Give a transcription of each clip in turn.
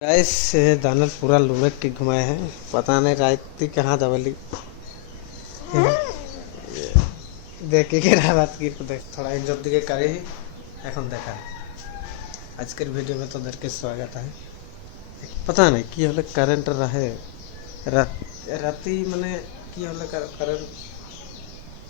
Guys दानव पूरा लुमेक के घुमाए हैं। पता नहीं रात कहाँ दबली देखे के रात की देख थोड़ा इज्जत दिखे करे ही এখন দেখা আজকের ভিডিও में তোদেরকে स्वागत है। पता नहीं কি হলে কারেন্ট रहे রাতি মানে কি হলে কারেন্ট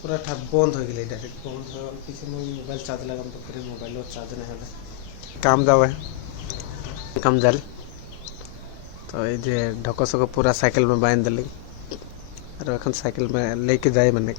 पूरा ठाक बंद हो गए डायरेक्ट बंद हो पीछे में मोबाइल चार्ज लगाम तो फिर मोबाइल चार्ज नहीं होले काम जाओ है काम जाल तो ये ढको सको पूरा साइकिल में बांध दिली और एखन साइकिल में लेके जाए मैंने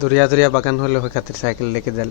दुरिया दुरिया बागान होले हो खातिर साइकिल लेके जाल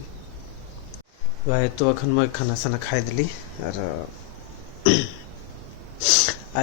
भाई। तो एखन मैं खाना साना खाई दिली और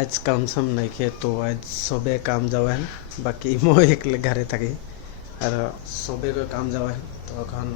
आज काम सम नहीं खे तो आज सबे काम जाओ है बाकी मैं एक घरे थकी और सबे को काम जाओ है तो एखन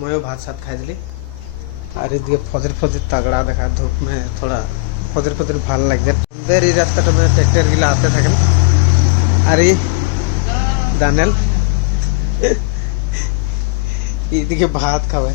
मैं भात साथ खाई दिली और ये फजर फजर तगड़ा देखा धूप में थोड़ा फजर फजर ভালো লাগছে। আমাদের এই রাস্তাটা में ট্রাক্টর গুলো আসতে থাকেন আর এই দানেল এইদিকে ভাত খাবে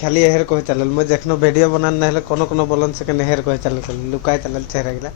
খালি এহের কই চালল মই দেখনো ভিডিও বানান না হলে কোন কোন বলন से নেহের কই চালল লুকাই চালল চেহারা গিলা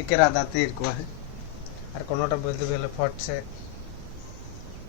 একের আদাতে এরকম है আর কোনটা বলতে গেলে ফট से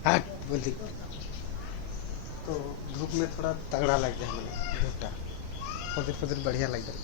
हट बोलती तो धूप में थोड़ा तगड़ा लग जाए हमें धूपटा फजर फजर बढ़िया लग जाए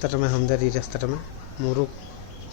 तर में हम दे रास्ता में मुरुक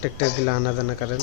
ट्रैक्टर गिला आना जाना करें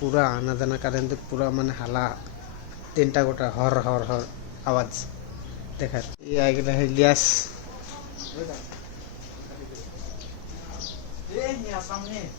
पूरा आना जाना करें तो पूरा मन हाला तीन टा गोटा हर हर हर आवाज देखा ये आ गया है इलियास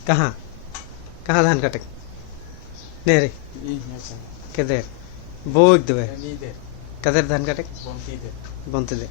कहाँ कहाँ धान काटे नहीं रे किधर बोझ देवे किधर धान काटे बनते दे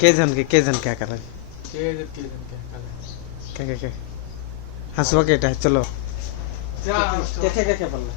के जन क्या कर रहे क्या हंसवा के है चलो क्या बोल रहे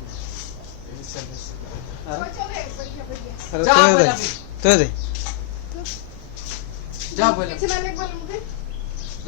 तो दे जा बोल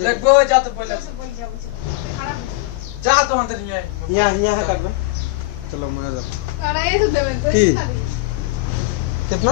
लगबो जा तो बोल जा तो अंदर यहाँ कर दो चलो मैं जा की कितना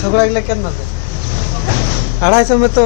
छोकरा के कितना दे 250 में तो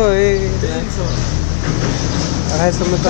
250 में तो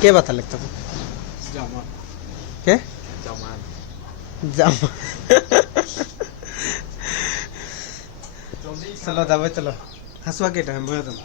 क्या बता लगता तू क्या जामा चलो जावे चलो हंसवा के टाइम मैं तुम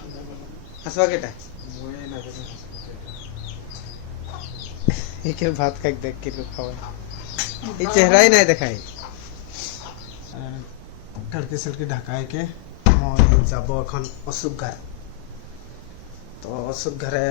हंसवा के टाइम ये क्या बात का देख के खावा ये चेहरा ही नहीं दिखाई टर्की सलकी ढकाए के मैं जाबो এখন অসুখ ঘর तो অসুখ ঘরে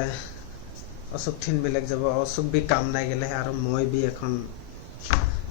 অসুখ ঠিন বেলেগ যাব অসুখ भी काम নাই গেলে আর মই भी এখন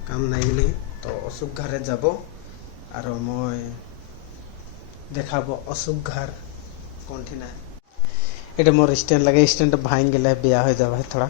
काम নাই গেলে তো অসুখ ঘরে যাব আর মই দেখাবো অসুখ ঘর কোনটি না এটা মোর স্ট্যান্ড লাগে স্ট্যান্ড ভাঙ গেলে বিয়া হয়ে যাবে थोड़ा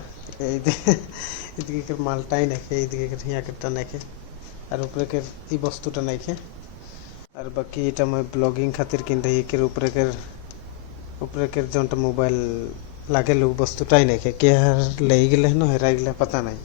এদিকে के মালটাই নাকি এদিকে के হিয়া কেটা নাকি আর উপরে के এই বস্তুটা নাকি और बाकी এটা मैं ब्लॉगिंग खातिर किन रही के ऊपर के जोंटा मोबाइल लागे लोग वस्तुटाई नहीं के ले गए न हेरा गए पता नहीं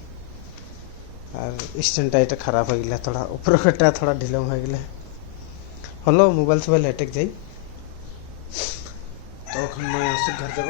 और स्टैंड टाइट खराब हो गया थोड़ा ऊपर कटा थोड़ा ढिलो हो गया हलो मोबाइल से लेटेक जाई तो मैं असुख घर যাব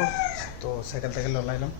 तो साइकिल तक ललाइलम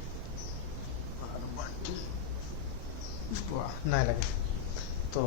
ना लगे तो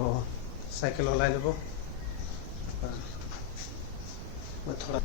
साइकिल ललाई लेब मैं थोड़ा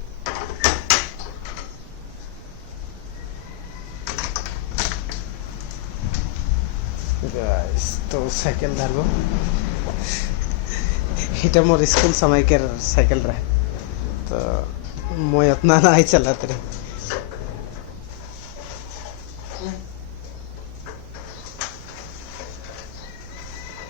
गाइस तो साइकिल धरबो এটা मोर स्कूल समय के साइकिल रहे तो मैं उतना नहीं चलत रे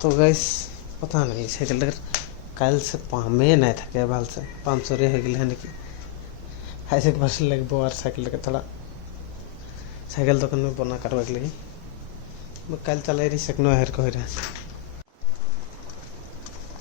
तो गाइस पता नहीं साइकिल कल से पामे नहीं थके बाल से 500 रे हो गए कि ऐसे बस लगबो और साइकिल के थोड़ा साइकिल दुकान में बना करवा के लगी मैं कल चला रही सकनो हेर को रहा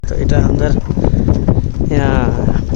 तो इटा अंदर यहाँ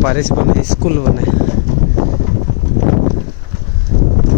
पारिस बने स्कूल बने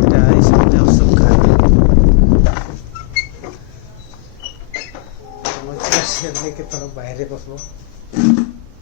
इटा इसमें सब लेके थोड़ा बाहरे बसबो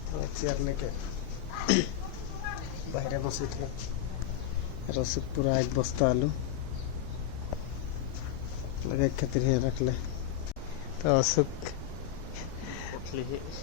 थोड़ा चेयर लेके बाहरे बसी थी रसुक पूरा एक बस्ता आलू लगे खातिर ही रख ले तो असुक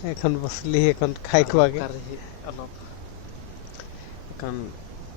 এখন बसली এখন खाई खुआ के এখন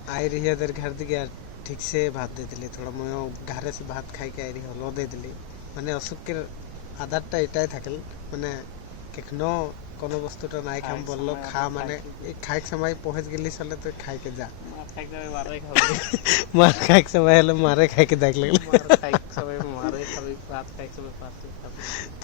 आई रही है घर दिखे ठीक से भात दे दिली थोड़ा मैं घरे से भात खाई के आई रही हलो दे दिली মানে অসুখের আদারটা এটাই থাকেল মানে কেখনো কোনো বস্তুটা নাই খাম বললো খা মানে এই খাইক সময় পৌঁছ গেলি চলে তো খাইকে যা মার খাইক সময় হলে মারে খাইকে দেখ লাগলে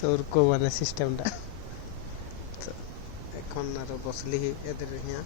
তোর কো মানে সিস্টেমটা এখন আর বসলি এদের হিয়া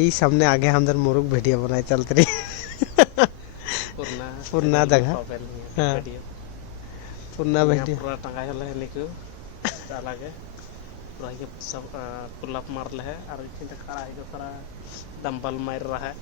এই সামনে আগে আমাদের মোরগ ভিডিও বানাই চলতে রে पूर्णा जगह पूर्णा बैठी पूरा टंगा है लेके चला के रही के सब पुलअप मार ले है और इतने खड़ा है जो खड़ा डंबल मार रहा है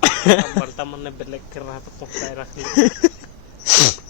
डंबल मन ने ब्लैक कर रहा है तो पकड़ा रख ले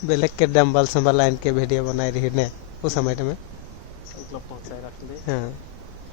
ब्लैक के डंबल संभाल लाइन के वीडियो बनाई रही ने उस समय में मतलब पकड़ा रख ले हां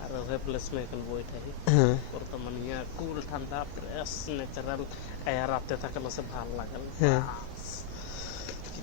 और वह प्लस में कल वो है हां और तो मन ये कूल ठंडा फ्रेश नेचुरल एयर आते था कल से भाल लागल हां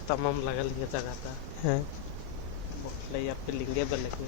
तमाम लगल ये जगह था हां बोले या फीलिंगे ब्लैक में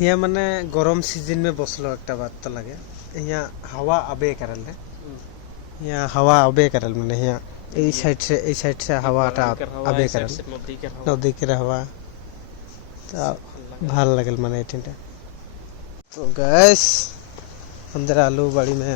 यहाँ माने गरम सीजन में बसलो एकटा बात तो लगे यहाँ हवा अबे करल है यहाँ हवा अबे करल माने यहाँ এই সাইড से हवाটা अबे करल नदी के हवा तो ভাল लगल माने एठिनटा तो गैस अंदर आलू बाड़ी में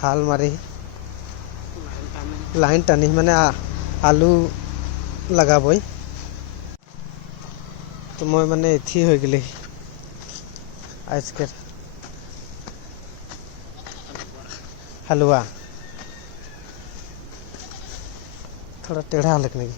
हाल मारी लाइन टानी माने आलू लगाबई तो मैं माने एथी हो गली आज के हलवा थोड़ा टेढ़ा लगने की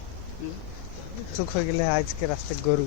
सुख हो गए आज के रास्ते गोरु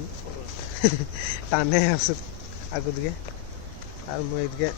टाने है आगुद गे और मैं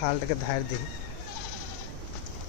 हाल्ट के धार दी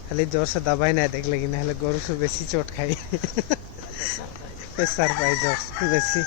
खाली जोर से दबाई ना देख लगी ना गोरु से बेसी चोट खाई प्रेशर पाई जोर से बेसी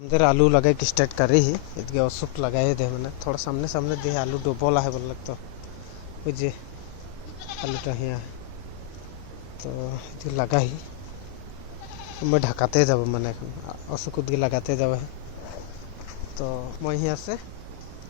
अंदर आलू लगा के स्टार्ट कर रही है इतने असुख लगाए दे मैंने थोड़ा सामने सामने दे आलू डुबोला है बोल लगता बुझे आलू टहिया तो ये लगा ही मैं ढकाते जब मैंने असुख उदगे लगाते जब है तो मैं यहाँ से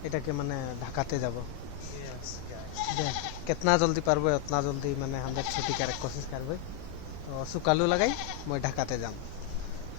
इटा के मैंने ढकाते जब कितना जल्दी पारबो उतना जल्दी मैंने हम छुट्टी कर कोशिश करबे तो असुख आलू लगाई मैं ढकाते जाम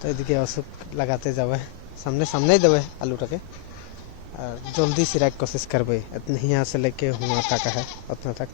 तो इधर असुख लगाते जावे सामने सामने ही देवे आलू टके और जल्दी सिरा कोशिश करबे इतने यहाँ से लेके हुआ तक है उतना तक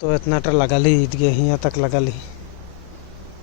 तो इतना टा लगा ली इधर यहाँ तक लगा ली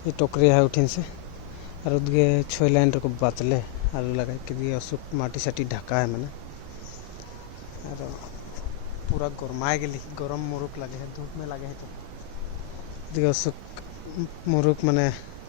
ये टोकरी है उठिन से और उधगे 6 लाइन को बातले आलू लगा के दिए असुख माटी साटी ढका है मैंने और पूरा गरमाए गली गरम मुरुक लगे है धूप में लगे है तो दिखे असुख मुरुक मैंने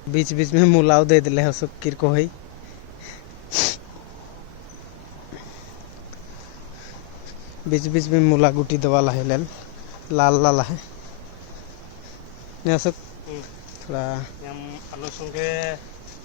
बीच बीच में मुलाव दे दिले है असुख किर को है बीच बीच में मुला गुटी दवा ला है लाल लाल है असुख थोड़ा हम आलू संगे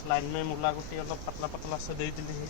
लाइन में मुला गुटी और पतला पतला से दे दिले है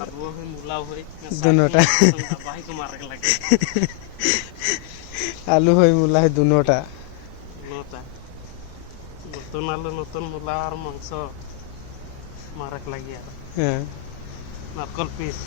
अब वो है मुला हुई दोनों टा भाई को मार के लगे आलू है मुला है दोनों टा लोटा नतुन आलू नतुन मुला और मांस मारक लगी यार हां नकल पीस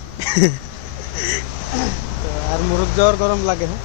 तो यार मुरुक जोर गरम लगे है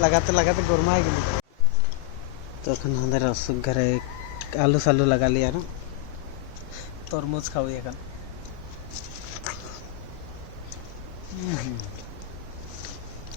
लगाते लगाते गरमा गई तो এখন আমাদের असुख घरे आलू सालू लगा लिया ना तरमुज खाओ এখন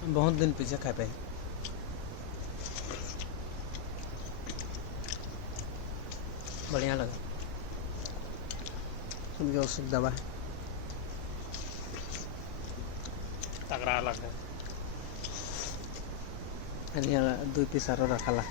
बहुत दिन पीछे खा पाए बढ़िया लगा उनके असुख दवा है तगड़ा लगा दुई पीस आरो रखाला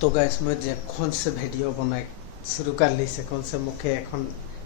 तो गाइस मैं जखन से वीडियो बनाई शुरू कर ली से कौन से मुखे এখন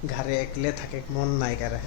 घरे एकले থাকে मन নাই करे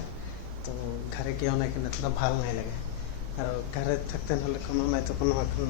तो घरे क्यों ना कि इतना ভাল नहीं लगे और घरे থাকতে হলে কোনো নাই তো কোনো এখন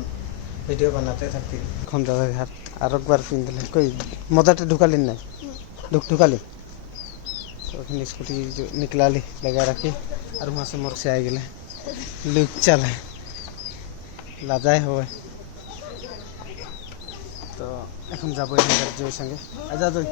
वीडियो बनाते থাকতি এখন দাদা ঘাট আর একবার পিন দিলে কই মজাটা ঢুকালি না ঢুকালি तो फिर स्कूटी जो निकला ली लगा रखी और वहाँ से मोर से आ गए लुक चले लाजाए हो तो এখন যাব এখানকার জয়ের সঙ্গে আজা তুই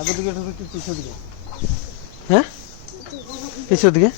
আগে দিকে ঢুকে কি পিছু দিকে হ্যাঁ পিছু দিকে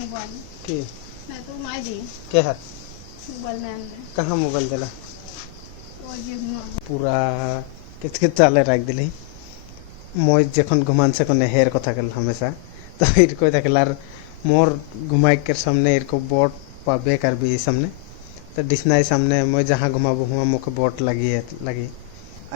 मोबाइल কি मैं तो माई दी কে হাত मोबाइल में अंदर कहाँ मोबाइल दिला वो जी हुआ पूरा किसके चाले रख दिली মই যখন ঘুমানছে কোনে হের কথা গেল হামেশা তো এর কই থাকলে আর মোর ঘুমাইকের সামনে এরকম বোর্ড পাবে করবি সামনে तो डिस्नाई सामने मैं जहाँ घुमाबू हुआ मुझे बोट लगी है लगी।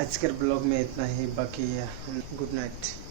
आज के ब्लॉग में इतना ही, बाकी गुड नाइट।